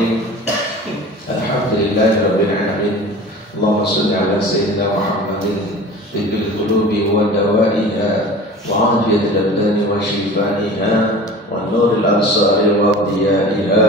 Bismillahirrahmanirrahim. Alhamdulillahirabbil alamin. Allahumma shalli ala sayyidina Muhammadin tibbil qulubi wa dawaiha wa afiyatil abdani wa shifaiha wa nuril absari wa diyaiha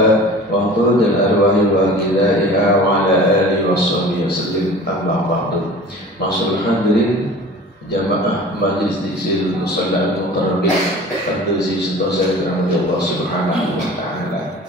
wa hududil arwahi wa qidaiha wa ala alihi wa sahbihi wasallim. Amma ba'du. Masyaallah hadirin jamaah majlis diksil musalla al-muqarrabin Al-Duzi Sentosa dirahmati Allah Subhanahu wa ta'ala.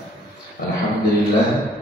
Alhamdulillah,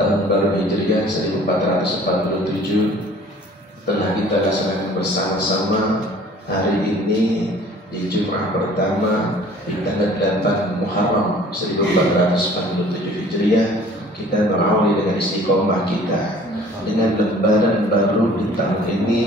tahun baru Hijriah 1447 telah kita laksanakan bersama-sama hari ini di Jumat pertama di tanggal 8 Muharram 1447 Hijriah. Kita berawali dengan istiqomah kita dengan lembaran baru di tahun ini,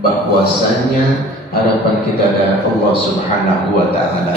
bahwasanya harapan kita dari Allah Subhanahu wa ta'ala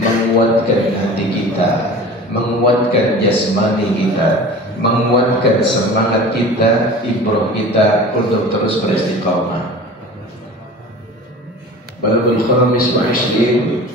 menguatkan hati kita, menguatkan jasmani kita, menguatkan semangat kita, ibrah kita untuk terus beristiqamah. Babul khamis wa ishrin,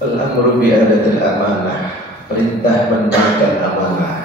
al-amru bi'adatil amanah, perintah menjalankan amanah.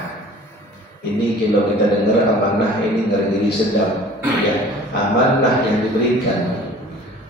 Ini kalau kita dengar amanah ini ngeri-ngeri sedap, ya. Amanah yang diberikan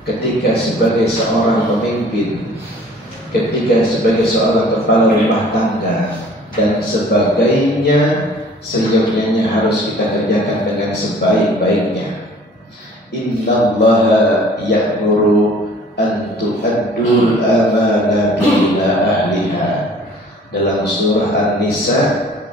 ketika sebagai seorang pemimpin, ketika sebagai seorang kepala rumah tangga dan sebagainya, seyogyanya harus kita kerjakan dengan sebaik-baiknya. Innallaha ya'muru an tu'addul amanati ila ahliha. Dalam surah An-Nisa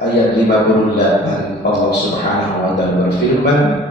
ayat 58 Allah Subhanahu wa ta'ala berfirman,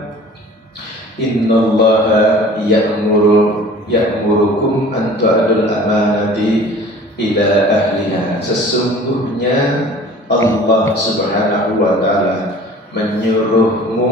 Innallaha ya'murukum an tu'addul amanati ila ahliha. Sesungguhnya Allah Subhanahu wa ta'ala menyuruhmu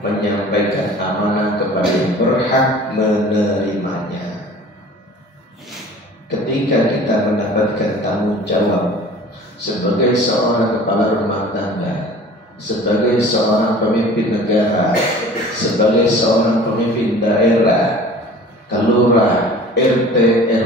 menyampaikan amanah kepada yang berhak menerimanya. Ketika kita mendapatkan tanggung jawab sebagai seorang kepala rumah tangga, sebagai seorang pemimpin negara, sebagai seorang pemimpin daerah, kelurah, RT,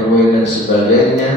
RW dan sebagainya,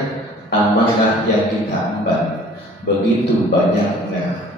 amanah yang kita emban begitu banyaknya.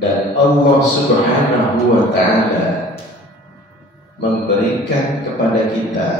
Dan Allah Subhanahu wa ta'ala memberikan kepada kita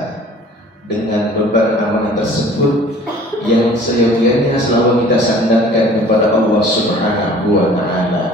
dengan beban amanah tersebut yang seyogyanya selalu kita sandarkan kepada Allah Subhanahu wa ta'ala.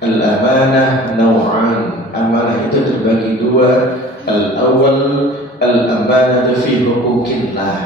Al-amanah naw'an, amanah itu terbagi dua. Al-awwal al-amanah fi hukukillah,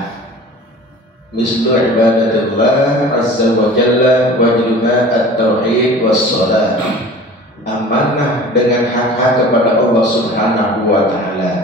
mislu ibadatillah azza wa jalla wa juluha at-tauhid was-salat. Amanah dengan hak-hak kepada Allah Subhanahu wa ta'ala.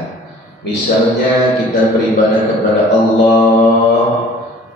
Misalnya kita beribadah kepada Allah,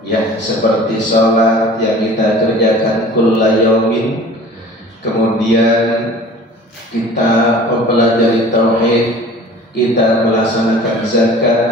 ya, seperti salat yang kita kerjakan kulla yaumin. Kemudian kita mempelajari tauhid, kita melaksanakan zakat,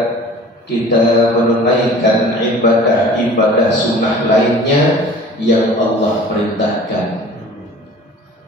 kita menunaikan ibadah-ibadah sunnah lainnya yang Allah perintahkan.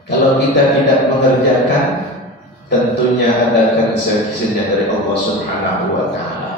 Kalau kita tidak mengerjakan, tentunya ada konsekuensinya dari Allah Subhanahu wa ta'ala.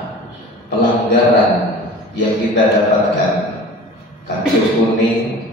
Pelanggaran yang kita dapatkan, kartu kuning,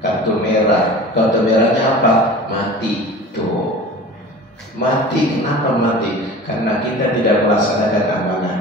kartu merah. Kartu merahnya apa? Mati. Tuh, mati. Kenapa mati? Karena kita tidak melaksanakan amanah.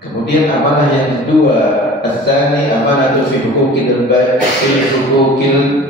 Kemudian amanah yang kedua, ats-tsani amanatu fi hukukil bayi, fi hukukil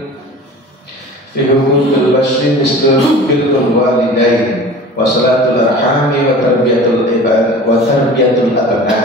basri, mislu birrul walidain wa salatul arhami wa tarbiyatul ibad wa tarbiyatul abna.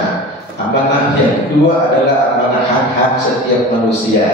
Amanah yang kedua adalah amanah hak-hak setiap manusia.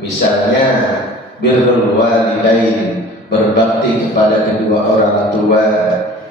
Misalnya birrul walidain, berbakti kepada kedua orang tua,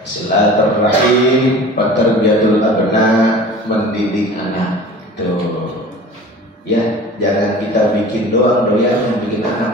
silaturahim, wa tarbiyatul abna, mendidik anak. Tuh, ya, jangan kita bikin doang doyan yang bikin anak.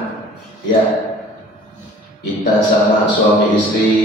Ya, kita sama suami istri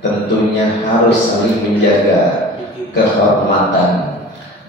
tentunya harus saling menjaga kehormatan.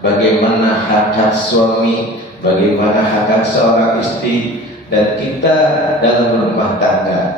Bagaimana hak-hak suami, bagaimana hak-hak seorang istri, dan kita dalam rumah tangga.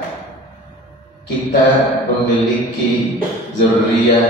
Kita memiliki zuriyah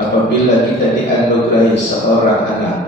apabila kita dianugerahi seorang anak.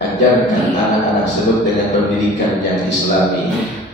Ajarkan anak-anak tersebut pendidikan yang islami,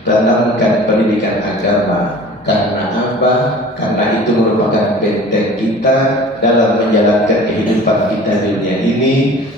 tanamkan pendidikan agama. Karena apa? Karena itu merupakan benteng kita dalam menjalankan kehidupan kita di dunia ini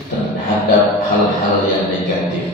terhadap hal-hal yang negatif.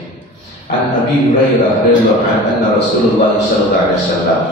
An Abi Hurairah radhiyallahu anhu Rasulullah sallallahu alaihi wasallam,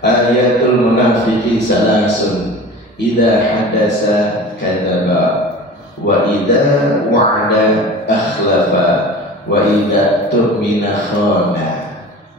ayatul munafiqi salasun, idza hadasa kadzaba, wa idza wa'ada akhlafa, wa idza tu'mina khana.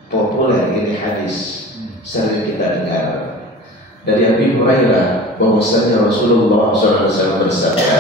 Populer ini hadis, sering kita dengar dari Abi Hurairah bahwasanya Rasulullah SAW bersabda,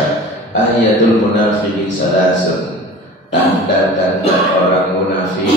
ayatul munafiqi salasun, tanda-tanda orang munafik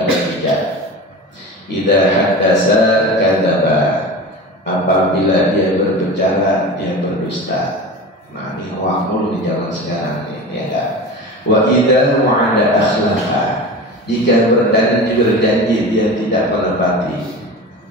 ada 3. Idza hadasa kadzaba, apabila dia berbicara dia berdusta. Nah, ini hoax mulu di zaman sekarang ini, ya kan? Wa idza wa'ada akhlafa, jika berjanji dia tidak menepati.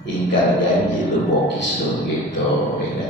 Ingkar janji itu bokis tuh gitu, ya.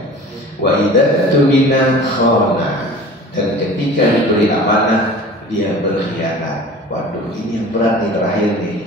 Wa idza tumina khana, dan ketika diberi amanah dia berkhianat. Waduh, ini yang berat nih, terakhir nih.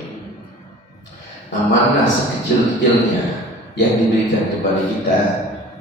Amanah sekecil-kecilnya yang diberikan kepada kita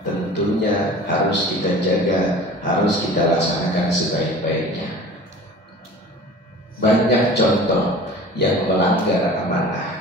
tentunya harus kita jaga, harus kita laksanakan sebaik-baiknya. Banyak contoh yang melanggar amanah.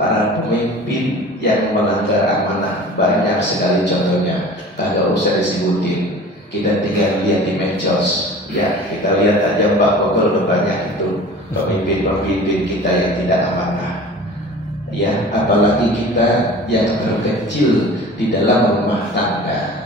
Para pemimpin yang melanggar amanah banyak sekali contohnya, kagak usah disebutin. Kita tinggal lihat di medsos, ya kita lihat aja Mbak Bogor udah banyak itu pemimpin-pemimpin kita yang tidak amanah. Ya, apalagi kita yang terkecil di dalam rumah tangga.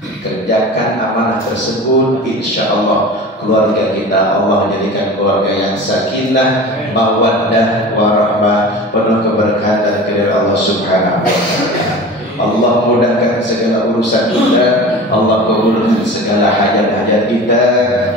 Kerjakan amanah tersebut, insya Allah keluarga kita Allah jadikan keluarga yang sakinah, mawaddah, warahmah, penuh keberkahan dari Allah Subhanahu wa Ta'ala. Allah mudahkan segala urusan kita, Allah kabulkan segala hajat-hajat kita.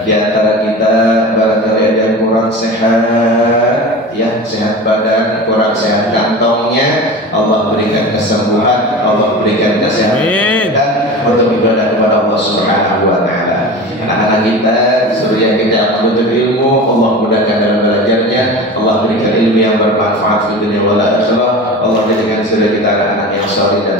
Di antara kita barangkali ada yang kurang sehat, ya sehat badan, kurang sehat kantongnya, Allah berikan kesembuhan, Allah berikan kesehatan dan untuk ibadah kepada Allah Subhanahu wa Ta'ala. Anak-anak kita disuruh yang kita menuntut ilmu, Allah mudahkan dalam belajarnya, Allah berikan ilmu yang bermanfaat di dunia wal akhirah. Allah jadikan surga kita anak-anak yang saleh dan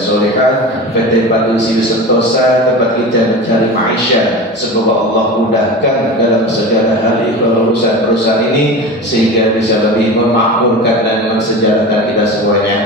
salihah, tempat isi sentosa, tempat kita mencari maisha. Semoga Allah mudahkan dalam segala hal urusan-urusan ini sehingga bisa lebih memakmurkan dan mensejahterakan kita semuanya.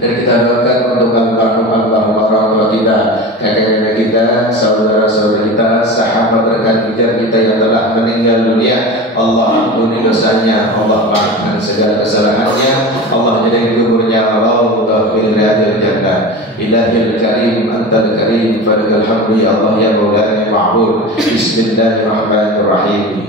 Dan kita doakan untuk almarhum kita, kakek-kakek kita, saudara-saudara kita, sahabat rekan kita yang telah meninggal dunia. Allah ampuni dosanya, Allah maafkan segala kesalahannya, Allah jadikan kuburnya raudhah min riyadil jannah. Ilahil karim, antal karim, falakal hamdu ya Allah ya maulana ma'bud. Bismillahirrahmanirrahim.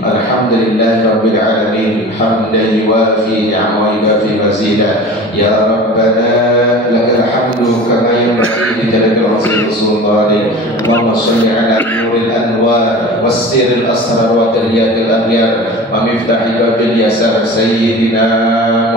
Alhamdulillahi rabbil alamin, hamdan yuwafi ni'amahu wa yukafi mazida. Ya Rabbana lakal hamdu kama yanbaghi li jalali wajhika sultani. Allahumma shalli ala nuril anwar wassiril asrar wa taryakil abyar wa miftahi babil yasar sayyidina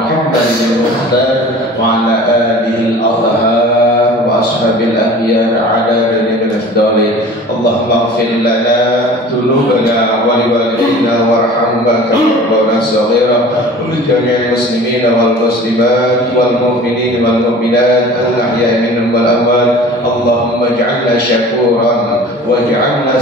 Muhammadin al-Mukhtar wa ala alihi al-adhar wa ashabil akhyar ala ridil afdali. Allahumma ighfir lana dhunubana wa liwalidina warhamna kama rabbana saghira wa li jami'il muslimina wal muslimat wal mu'minin wal mu'minat al-ahya'i minhum wal amwat. Allahumma ij'alna syakuran waj'alna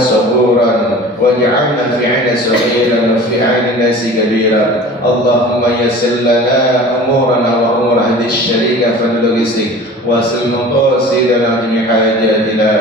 saburan waj'alna fi 'aini saghiran fi 'aini nasi kabiran. Allahumma yassir lana umurana wa umur ahli syarika fadlugisik wa sallim qasidana bi hajatina.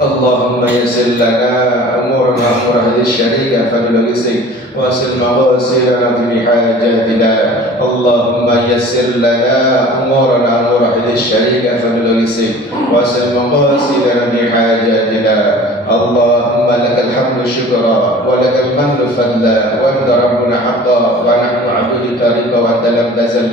Allahumma yassir lana umurana wa umur ahli syarika fadlugisik wa sallim qasidana bi hajatina. Allahumma yassir lana umurana wa umur ahli syarika fadlugisik wa sallim qasidana bi hajatina. Allahumma lakal hamdu syukra wa lakal hamdu fadla wa anta rabbuna haqqa wa nahnu 'abduka rika wa anta lam tazal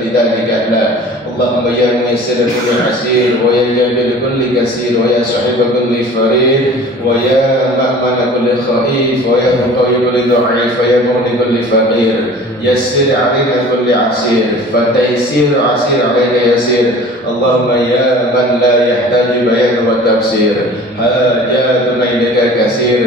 bidzalika ahla. Allahumma ya muyassir kulli asir wa ya jabir kulli kasir wa ya sahib kulli farid wa ya ma'man kulli khaif wa ya muqawwi kulli dha'if wa ya mughni kulli faqir. Yassir 'alaina kulli asir fa taysir asir 'alaina yasir. Allahumma ya man la yahtaju bayan wa tafsir hajatuna ilaika kasir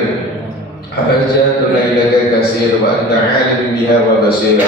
حاجاتنا إليك كثير وأنت عالم بها وبصير.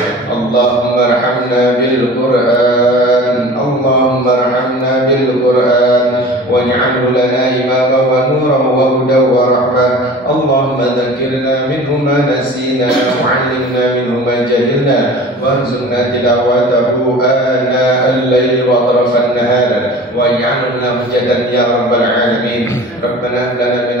اللهم ارحمنا بالقرآن، اللهم ارحمنا بالقرآن واجعله لنا إماما ونورا وهدى ورحمة. اللهم ذكرنا منه ما نسينا وعلمنا منه ما جهلنا وارزقنا تلاوته آناء الليل وأطراف النهار واجعله لنا حجة يا رب العالمين. ربنا هب لنا من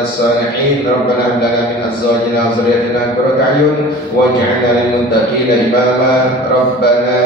الصالحين، ربنا هب لنا من أزواجنا وذريتنا قرة أعين واجعلنا للمتقين إماما. ربنا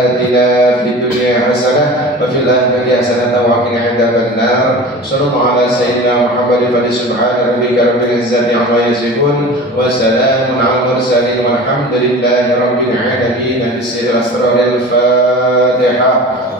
آتنا في الدنيا حسنة وفي الآخرة حسنة وقنا عذاب النار. صلى الله على سيدنا محمد. فسبحان ربك رب العزة عما يصفون وسلام على المرسلين والحمد لله رب العالمين. بسر الأسرار الفاتحة.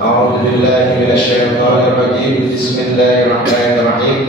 أعوذ بالله من الشيطان الرجيم. بسم الله الرحمن الرحيم.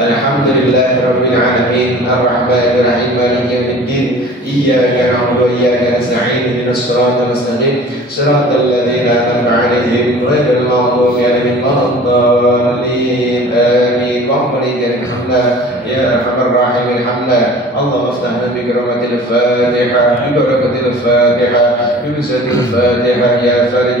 الحمد لله رب العالمين الرحمن الرحيم مالك يوم الدين. إياك نعبد وإياك نستعين اهدنا الصراط المستقيم صراط الذين أنعمت عليهم غير المغضوب عليهم ولا الضالين آمين. اللهم ارحمنا يا أرحم الراحمين ارحمنا. اللهم افتحنا بكرامة الفاتحة ببركة الفاتحة بمسد الفاتحة. يا فارج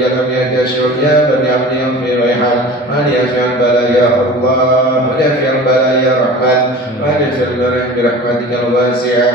الهم يا كاشف يا بديع اليوم ويحان من يفعل البلاء يا الله من يفعل البلاء يا رحمن من يفعل البلاء برحمتك الواسعة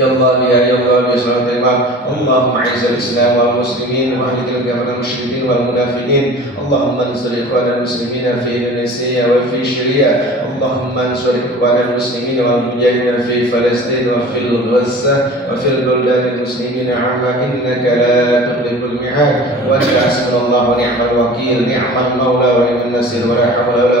يا الله يا الله بسلام الإمام. اللهم أعز الإسلام والمسلمين وأهلك الكفر المشركين والمنافقين. اللهم انصر إخوان المسلمين في إندونيسيا وفي سوريا. اللهم انصر إخوان المسلمين والمجاهدين في فلسطين وفي غزة وفي البلدان المسلمين عامة إنك لا تخلف الميعاد. وأنت حسبنا الله ونعم الوكيل نعم المولى ونعم النصير ولا حول ولا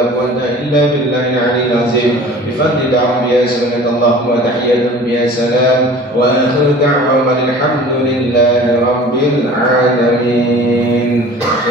قوة إلا بالله العلي العظيم. بفضل دعوة يا سبحانك اللهم وتحية يا سلام وآخر دعوة الحمد لله رب العالمين.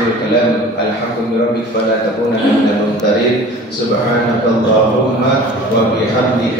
الكلام الحمد لربك فلا تكونن من الممترين. سبحانك اللهم وبحمدك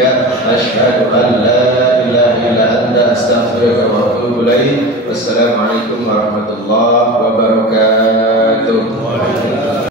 أشهد أن لا إله إلا أنت أستغفرك وأتوب إليك. والسلام عليكم ورحمة الله وبركاته.